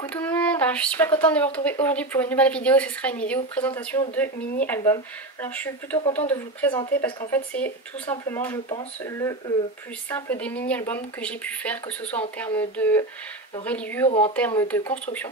Coucou tout le monde, alors je suis super contente de vous retrouver aujourd'hui pour une nouvelle vidéo. Ce sera une vidéo présentation de mini-album. Alors je suis plutôt contente de vous le présenter parce qu'en fait c'est tout simplement, je pense, le plus simple des mini-albums que j'ai pu faire, que ce soit en termes de reliure ou en termes de construction.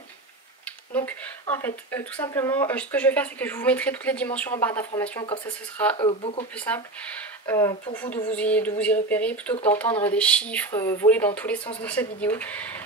Donc en fait tout simplement ce que je vais faire, c'est que je vous mettrai toutes les dimensions en barre d'informations, comme ça ce sera beaucoup plus simple pour vous de vous y repérer plutôt que d'entendre des chiffres voler dans tous les sens dans cette vidéo.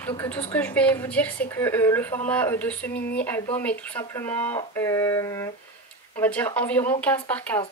Donc tout ce que je vais vous dire, c'est que le format de ce mini album est tout simplement on va dire environ 15 par 15,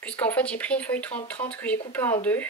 puisqu'en fait j'ai pris une feuille 30-30 que j'ai coupée en deux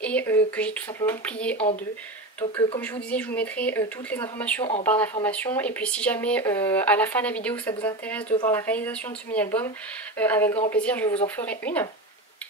et que j'ai tout simplement pliée en deux. Donc comme je vous disais, je vous mettrai toutes les informations en barre d'informations, et puis si jamais à la fin de la vidéo ça vous intéresse de voir la réalisation de ce mini album, avec grand plaisir je vous en ferai une.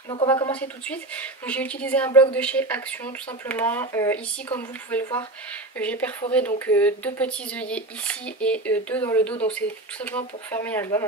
Donc on va commencer tout de suite. J'ai utilisé un bloc de chez Action tout simplement. Ici, comme vous pouvez le voir, j'ai perforé donc deux petits œillets ici et deux dans le dos, donc c'est tout simplement pour fermer l'album.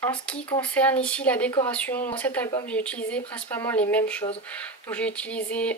En ce qui concerne ici la décoration, dans cet album j'ai utilisé principalement les mêmes choses. Donc j'ai utilisé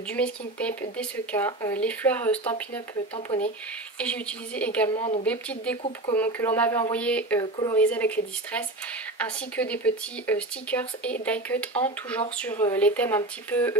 du masking tape, des sequins, les fleurs Stampin' Up tamponnées, et j'ai utilisé également donc, des petites découpes que l'on m'avait envoyées colorisées avec les Distress, ainsi que des petits stickers et die cut en tout genre sur les thèmes un petit peu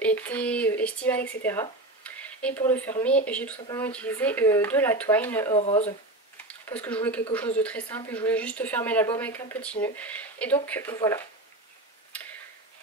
été, estival, etc. Et pour le fermer, j'ai tout simplement utilisé de la twine rose, parce que je voulais quelque chose de très simple et je voulais juste fermer l'album avec un petit nœud. Et donc voilà.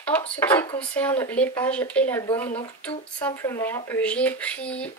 En ce qui concerne les pages et l'album, donc tout simplement j'ai pris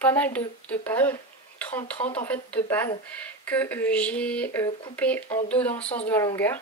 pas mal de pages, 30-30 en fait de base, que j'ai coupé en deux dans le sens de la longueur.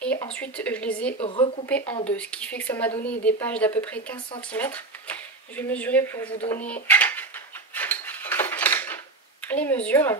Et ensuite je les ai recoupées en deux, ce qui fait que ça m'a donné des pages d'à peu près 15 cm. Je vais mesurer pour vous donner les mesures.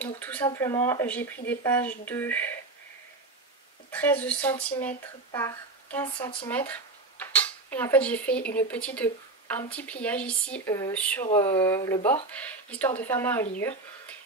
Donc tout simplement j'ai pris des pages de 13 cm par 15 cm, et en fait j'ai fait un petit pliage ici sur le bord, histoire de faire ma reliure.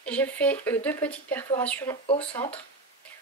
J'ai fait deux petites perforations au centre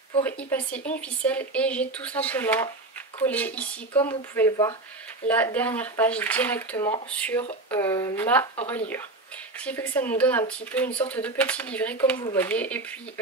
pour y passer une ficelle, et j'ai tout simplement collé ici, comme vous pouvez le voir, la dernière page directement sur ma reliure. Ce qui fait que ça nous donne un petit peu une sorte de petit livret comme vous le voyez, et puis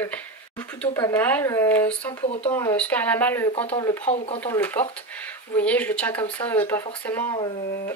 plutôt pas mal, sans pour autant se faire la malle quand on le prend ou quand on le porte. Vous voyez, je le tiens comme ça, pas forcément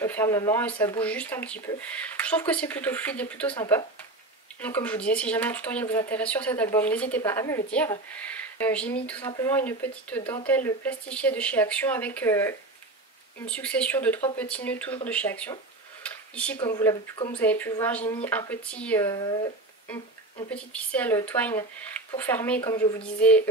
fermement, et ça bouge juste un petit peu. Je trouve que c'est plutôt fluide et plutôt sympa. Donc comme je vous disais, si jamais un tutoriel vous intéresse sur cet album, n'hésitez pas à me le dire. J'ai mis tout simplement une petite dentelle plastifiée de chez Action avec une succession de 3 petits nœuds toujours de chez Action. Ici, comme vous avez pu le voir, j'ai mis une petite ficelle twine pour fermer, comme je vous disais,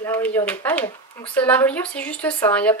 la reliure des pages. Donc la reliure, c'est juste ça, hein,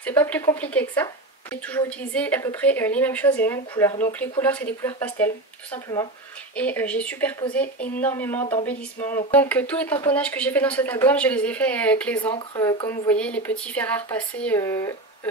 c'est pas plus compliqué que ça. J'ai toujours utilisé à peu près les mêmes choses et les mêmes couleurs. Donc les couleurs, c'est des couleurs pastel, tout simplement. Et j'ai superposé énormément d'embellissements. Donc tous les tamponnages que j'ai fait dans cet album, je les ai fait avec les encres, comme vous voyez, les petits fer à repasser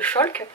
Chalk.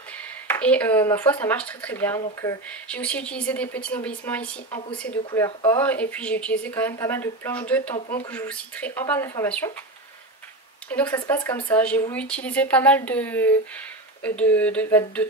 Et ma foi, ça marche très très bien. Donc j'ai aussi utilisé des petits embellissements ici embossés de couleur or. Et puis j'ai utilisé quand même pas mal de planches de tampons que je vous citerai en barre d'informations. Et donc ça se passe comme ça. J'ai voulu utiliser pas mal de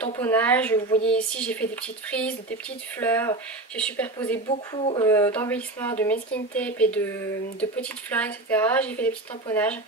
tamponnage. Vous voyez ici, j'ai fait des petites frises, des petites fleurs. J'ai superposé beaucoup d'embellissements, de masking tape et de petites fleurs, etc. J'ai fait des petits tamponnages.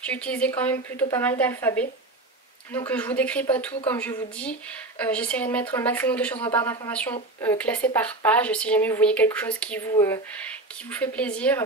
J'ai utilisé quand même plutôt pas mal d'alphabets. Donc je vous décris pas tout comme je vous dis, j'essaierai de mettre le maximum de choses en barre d'informations classées par page. Si jamais vous voyez quelque chose qui vous fait plaisir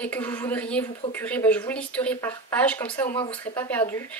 et que vous voudriez vous procurer, je vous listerai par page, comme ça au moins vous ne serez pas perdu.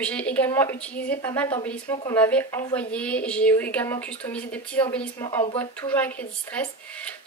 J'ai également utilisé pas mal d'embellissements qu'on m'avait envoyés. J'ai également customisé des petits embellissements en boîte, toujours avec les Distress.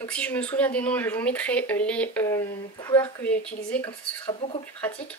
Donc si je me souviens des noms, je vous mettrai les couleurs que j'ai utilisées, comme ça ce sera beaucoup plus pratique.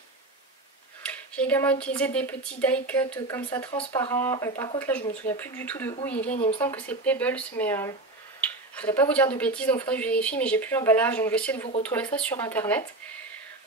J'ai également utilisé des petits die cut comme ça transparents. Par contre là je me souviens plus du tout de où ils viennent. Il me semble que c'est Pebbles, mais je voudrais pas vous dire de bêtises, donc il faudrait que je vérifie, mais j'ai plus l'emballage, donc je vais essayer de vous retrouver ça sur internet.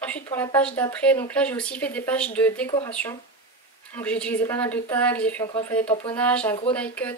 Ensuite pour la page d'après, donc là j'ai aussi fait des pages de décoration. Donc j'ai utilisé pas mal de tags, j'ai fait encore une fois des tamponnages, un gros die cut,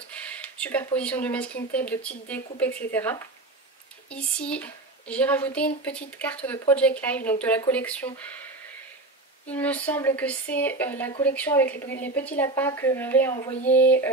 superposition de masking tape, de petites découpes, etc. Ici j'ai rajouté une petite carte de Project Live, donc de la collection. Il me semble que c'est la collection avec les petits lapins que m'avait envoyé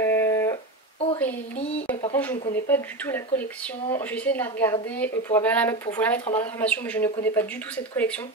Aurélie. Par contre je ne connais pas du tout la collection, je vais essayer de la regarder pour vous la mettre en barre d'information, mais je ne connais pas du tout cette collection.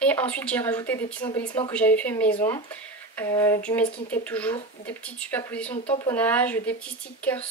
Et ensuite j'ai rajouté des petits embellissements que j'avais fait maison. Du masking tape toujours, des petites superpositions de tamponnage, des petits stickers,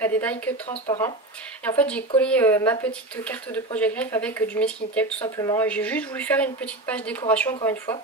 des die cuts transparents. Et en fait j'ai collé ma petite carte de Project Life avec du masking tape tout simplement. Et j'ai juste voulu faire une petite page décoration encore une fois.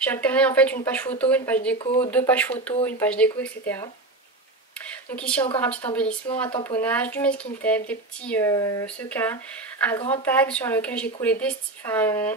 J'ai alterné en fait une page photo, une page déco, deux pages photo, une page déco, etc. Donc ici encore un petit embellissement, un tamponnage, du masking tape, des petits sequins, un grand tag sur lequel j'ai collé une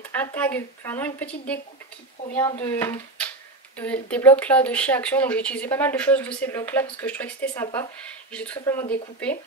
petite découpe qui provient des blocs là de chez Action. Donc j'ai utilisé pas mal de choses de ces blocs là parce que je trouvais que c'était sympa. J'ai tout simplement découpé.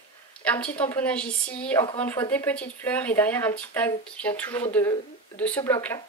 Un petit tamponnage ici, encore une fois des petites fleurs et derrière un petit tag qui vient toujours de ce bloc là.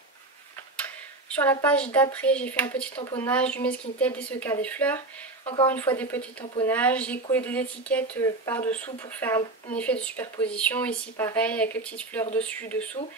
Sur la page d'après j'ai fait un petit tamponnage, du masking tape, des sequins, des fleurs. Encore une fois des petits tamponnages, j'ai collé des étiquettes par dessous pour faire un effet de superposition. Ici pareil avec les petites fleurs dessus, dessous.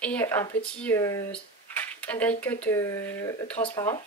Et un petit die cut transparent.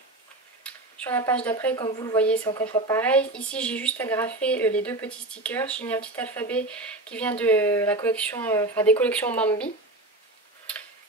Sur la page d'après, comme vous le voyez, c'est encore une fois pareil. Ici, j'ai juste agrafé les deux petits stickers. J'ai mis un petit alphabet qui vient de la collection, des collections Bambi.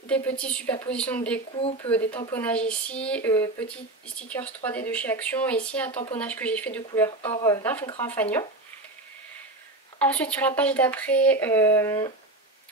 Des petites superpositions de découpe, des tamponnages ici, petits stickers 3D de chez Action. Et ici, un tamponnage que j'ai fait de couleur or d'un grand fanion. Ensuite, sur la page d'après,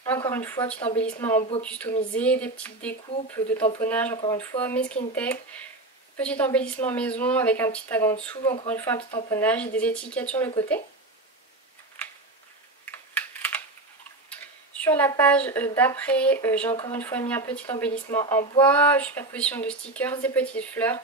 encore une fois, petit embellissement en bois customisé, des petites découpes de tamponnage, encore une fois, masking tape. Petit embellissement maison avec un petit tag en dessous, encore une fois un petit tamponnage et des étiquettes sur le côté. Sur la page d'après, j'ai encore une fois mis un petit embellissement en bois, superposition de stickers, des petites fleurs,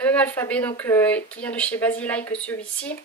le même alphabet donc qui vient de chez Basilike que celui-ci.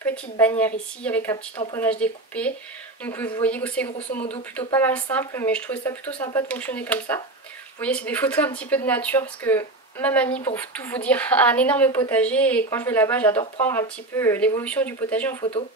Petite bannière ici avec un petit tamponnage découpé. Donc vous voyez que c'est grosso modo plutôt pas mal simple, mais je trouvais ça plutôt sympa de fonctionner comme ça. Vous voyez, c'est des photos un petit peu de nature parce que ma mamie, pour tout vous dire, a un énorme potager et quand je vais là-bas, j'adore prendre un petit peu l'évolution du potager en photo.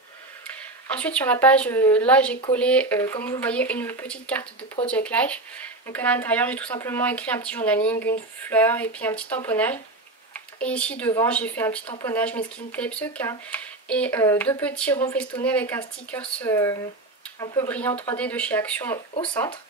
Ensuite sur la page, là j'ai collé, comme vous le voyez, une petite carte de Project Life. Donc à l'intérieur j'ai tout simplement écrit un petit journaling, une fleur et puis un petit tamponnage. Et ici devant j'ai fait un petit tamponnage, masking tape, sequin et deux petits ronds festonnés avec un stickers un peu brillant 3D de chez Action au centre.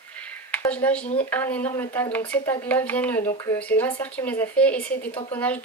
Là j'ai mis un énorme tag, donc ces tags là viennent, donc c'est Vincent qui me les a fait et c'est des tamponnages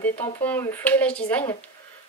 des tampons Florilège Design.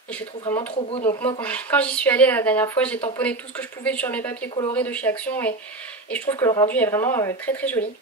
Et je les trouve vraiment trop beaux, donc moi quand j'y suis allée la dernière fois j'ai tamponné tout ce que je pouvais sur mes papiers colorés de chez Action et je trouve que le rendu est vraiment très très joli.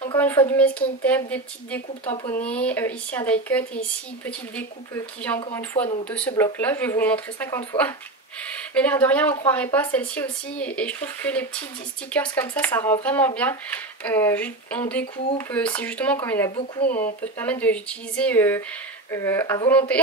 Encore une fois du masking tape, des petites découpes tamponnées, ici un die cut et ici une petite découpe qui vient encore une fois donc de ce bloc là, je vais vous le montrer 50 fois. Mais l'air de rien on croirait pas, celle-ci aussi, et je trouve que les petits stickers comme ça rend vraiment bien. On découpe, c'est justement comme il y en a beaucoup, on peut se permettre de les utiliser à volonté.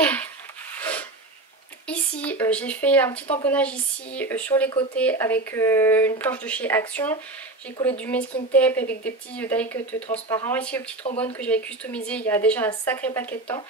Ici j'ai fait un petit tamponnage ici sur les côtés avec une planche de chez Action. J'ai collé du masking tape avec des petits die cut transparents. Ici le petit trombone que j'avais customisé il y a déjà un sacré paquet de temps.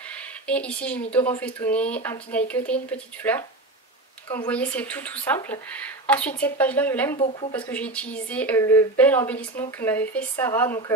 Et ici j'ai mis deux rangs festonnés, un petit die cut et une petite fleur. Comme vous voyez c'est tout simple. Ensuite cette page là je l'aime beaucoup parce que j'ai utilisé le bel embellissement que m'avait fait Sarah. Donc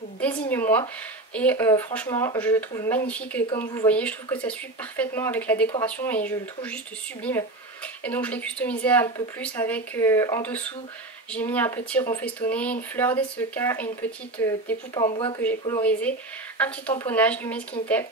désigne-moi. Et franchement je le trouve magnifique et comme vous voyez je trouve que ça suit parfaitement avec la décoration et je le trouve juste sublime. Et donc je l'ai customisé un peu plus avec en dessous j'ai mis un petit rond festonné, une fleur, des sequins et une petite découpe en bois que j'ai colorisé, un petit tamponnage, du masking tape.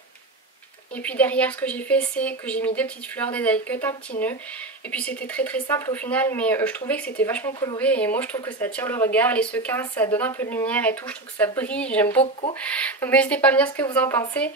Et puis derrière ce que j'ai fait c'est que j'ai mis des petites fleurs, des die cut, un petit nœud. Et puis c'était très simple au final mais je trouvais que c'était vachement coloré et moi je trouve que ça attire le regard. Les sequins ça donne un peu de lumière et tout, je trouve que ça brille, j'aime beaucoup. Donc n'hésitez pas à me dire ce que vous en pensez.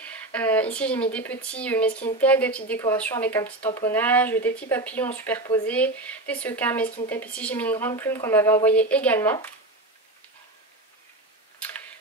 Ici j'ai mis des petits masking tape, des petites décorations avec un petit tamponnage, des petits papillons superposés, des sequins, masking tape. Ici j'ai mis une grande plume qu'on m'avait envoyée également.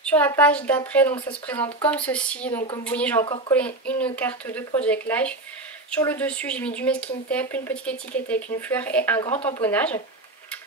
Sur la page d'après, donc ça se présente comme ceci. Donc comme vous voyez, j'ai encore collé une carte de Project Life. Sur le dessus, j'ai mis du masking tape, une petite étiquette avec une fleur et un grand tamponnage.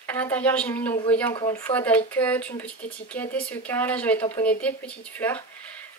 À l'intérieur, j'ai mis, donc vous voyez encore une fois, die cut, une petite étiquette, des sequins. Là, j'avais tamponné des petites fleurs,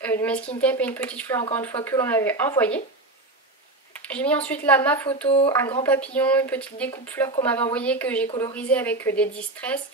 du masking tape et une petite fleur encore une fois que l'on m'avait envoyée. J'ai mis ensuite là ma photo, un grand papillon, une petite découpe fleurs qu'on m'avait envoyée que j'ai colorisée avec des distress,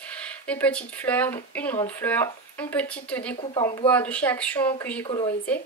des petites fleurs, une grande fleur, une petite découpe en bois de chez Action que j'ai colorisée,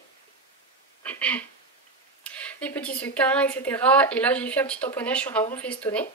des petits sequins, etc. Et là j'ai fait un petit tamponnage sur un rond festonné.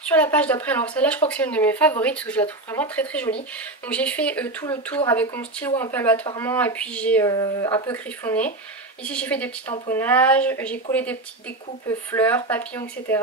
Sur la page d'après, alors celle-là je crois que c'est une de mes favorites parce que je la trouve vraiment très très jolie. Donc j'ai fait tout le tour avec mon stylo un peu aléatoirement et puis j'ai un peu griffonné. Ici j'ai fait des petits tamponnages, j'ai collé des petites découpes fleurs, papillons, etc.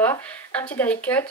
Un petit die cut.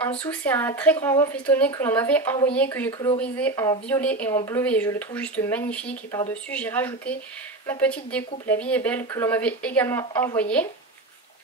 En dessous c'est un très grand rond festonné que l'on m'avait envoyé, que j'ai colorisé en violet et en bleu et je le trouve juste magnifique. Et par dessus j'ai rajouté ma petite découpe La Vie est Belle que l'on m'avait également envoyée.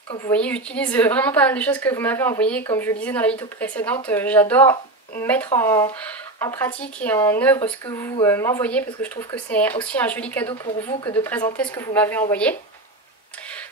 Comme vous voyez, j'utilise vraiment pas mal de choses que vous m'avez envoyées. Comme je le disais dans la vidéo précédente, j'adore mettre en pratique et en œuvre ce que vous m'envoyez parce que je trouve que c'est aussi un joli cadeau pour vous que de présenter ce que vous m'avez envoyé.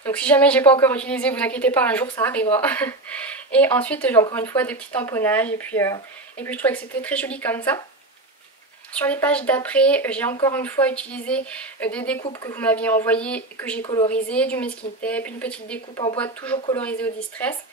Donc si jamais j'ai pas encore utilisé, vous inquiétez pas, un jour ça arrivera. Et ensuite j'ai encore une fois des petits tamponnages et puis je trouvais que c'était très joli comme ça. Sur les pages d'après, j'ai encore une fois utilisé des découpes que vous m'aviez envoyées, que j'ai colorisées, du masking tape, une petite découpe en bois toujours colorisée au distress,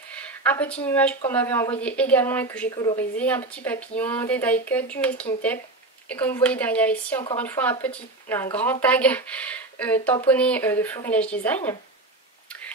un petit nuage qu'on m'avait envoyé également et que j'ai colorisé, un petit papillon, des die cuts, du masking tape. Et comme vous voyez derrière ici, encore une fois un grand tag tamponné de Florilège Design.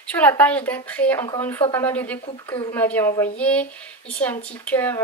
Sur la page d'après, encore une fois pas mal de découpes que vous m'aviez envoyées. Ici un petit cœur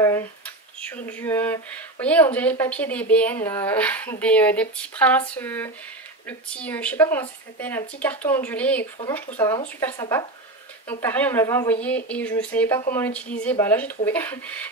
sur du... vous voyez, on dirait le papier des BN là, des petits princes, le petit, je sais pas comment ça s'appelle, un petit carton ondulé et franchement je trouve ça vraiment super sympa. Donc pareil, on me l'avait envoyé et je ne savais pas comment l'utiliser, bah là j'ai trouvé.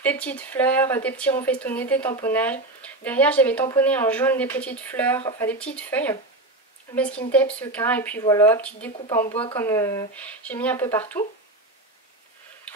Des petites fleurs, des petits ronds festonnés, des tamponnages. Derrière j'avais tamponné en jaune des petites fleurs, enfin des petites feuilles. Masking tape, sequin et puis voilà, petite découpe en bois comme j'ai mis un peu partout.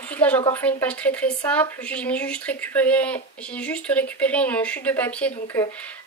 Ensuite là j'ai encore fait une page très très simple, j'ai juste récupéré une chute de papier, donc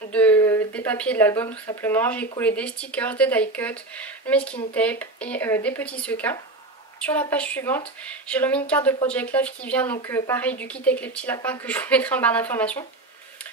des papiers de l'album tout simplement. J'ai collé des stickers, des die cuts, le masking tape et des petits sequins. Sur la page suivante, j'ai remis une carte de Project Life qui vient donc pareil du kit avec les petits lapins que je vous mettrai en barre d'informations.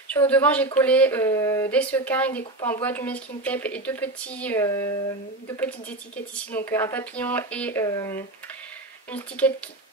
Sur le devant j'ai collé des sequins et des coupes en bois, du masking tape et deux petites étiquettes ici, donc un papillon et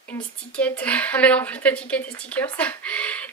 une stickette, un mélange d'étiquettes et stickers,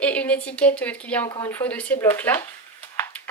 et une étiquette qui vient encore une fois de ces blocs là.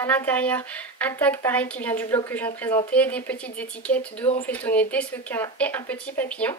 À l'intérieur, un tag pareil qui vient du bloc que je viens de présenter, des petites étiquettes de ronds festonnés, des sequins et un petit papillon.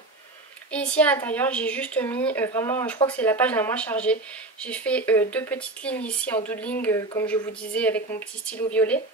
Et ici à l'intérieur j'ai juste mis vraiment, je crois que c'est la page la moins chargée, j'ai fait deux petites lignes ici en doodling comme je vous disais avec mon petit stylo violet,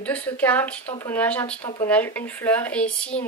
deux sequins, un petit tamponnage, une fleur et ici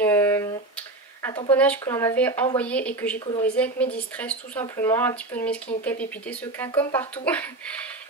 un tamponnage que l'on m'avait envoyé et que j'ai colorisé avec mes distress tout simplement, un petit peu de masking tape et puis des sequins comme partout.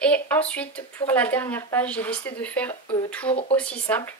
Et ensuite pour la dernière page j'ai décidé de faire toujours aussi simple.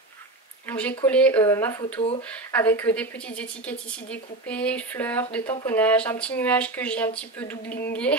Donc j'ai collé ma photo avec des petites étiquettes ici découpées, fleurs, des tamponnages, un petit nuage que j'ai un petit peu doublingé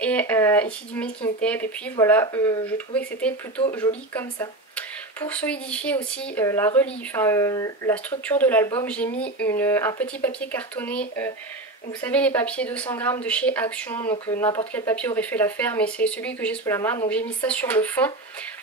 et ici du masking tape et puis voilà, je trouvais que c'était plutôt joli comme ça. Pour solidifier aussi la structure de l'album, j'ai mis un petit papier cartonné, vous savez les papiers 200 grammes de chez Action, donc n'importe quel papier aurait fait l'affaire mais c'est celui que j'ai sous la main, donc j'ai mis ça sur le fond,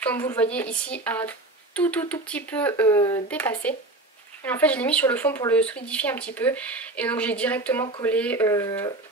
comme vous le voyez ici un tout petit peu dépassé. Et en fait je l'ai mis sur le fond pour le solidifier un petit peu et donc j'ai directement collé,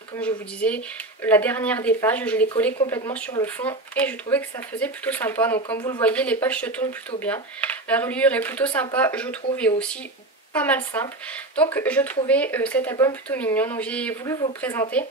comme je vous disais, la dernière des pages, je l'ai collé complètement sur le fond et je trouvais que ça faisait plutôt sympa. Donc comme vous le voyez les pages se tournent plutôt bien, la reliure est plutôt sympa je trouve et aussi pas mal simple. Donc je trouvais cet album plutôt mignon, donc j'ai voulu vous le présenter.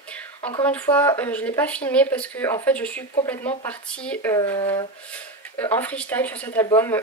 Encore une fois je ne l'ai pas filmé parce que en fait je suis complètement partie en freestyle sur cet album.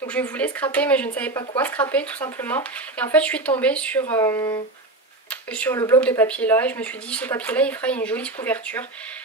Donc je voulais scraper mais je ne savais pas quoi scraper tout simplement. Et en fait je suis tombée sur le bloc de papier là et je me suis dit ce papier là il fera une jolie couverture.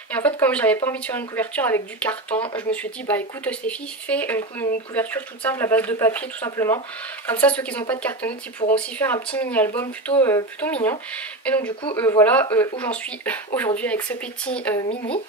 Et en fait comme j'avais pas envie de faire une couverture avec du carton, je me suis dit bah écoute Stéphie, fais une couverture toute simple à base de papier tout simplement. Comme ça ceux qui n'ont pas de cartonnette ils pourront aussi faire un petit mini album plutôt mignon. Et donc du coup voilà où j'en suis aujourd'hui avec ce petit mini.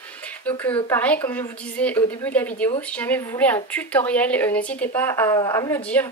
Donc pareil comme je vous disais au début de la vidéo, si jamais vous voulez un tutoriel n'hésitez pas à me le dire.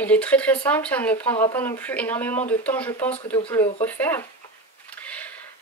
Il est très simple, ça ne prendra pas non plus énormément de temps je pense que de vous le refaire.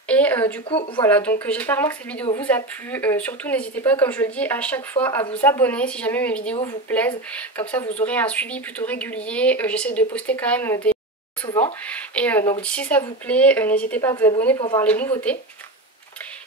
Et du coup voilà, donc j'espère vraiment que cette vidéo vous a plu, surtout n'hésitez pas comme je le dis à chaque fois à vous abonner si jamais mes vidéos vous plaisent, comme ça vous aurez un suivi plutôt régulier, j'essaie de poster quand même des vidéos souvent, et donc si ça vous plaît n'hésitez pas à vous abonner pour voir les nouveautés.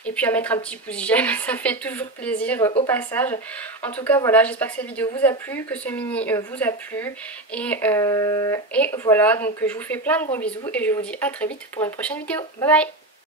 et puis à mettre un petit pouce j'aime, ça fait toujours plaisir au passage. En tout cas voilà, j'espère que cette vidéo vous a plu, que ce mini vous a plu, et voilà, donc je vous fais plein de gros bisous et je vous dis à très vite pour une prochaine vidéo. Bye bye.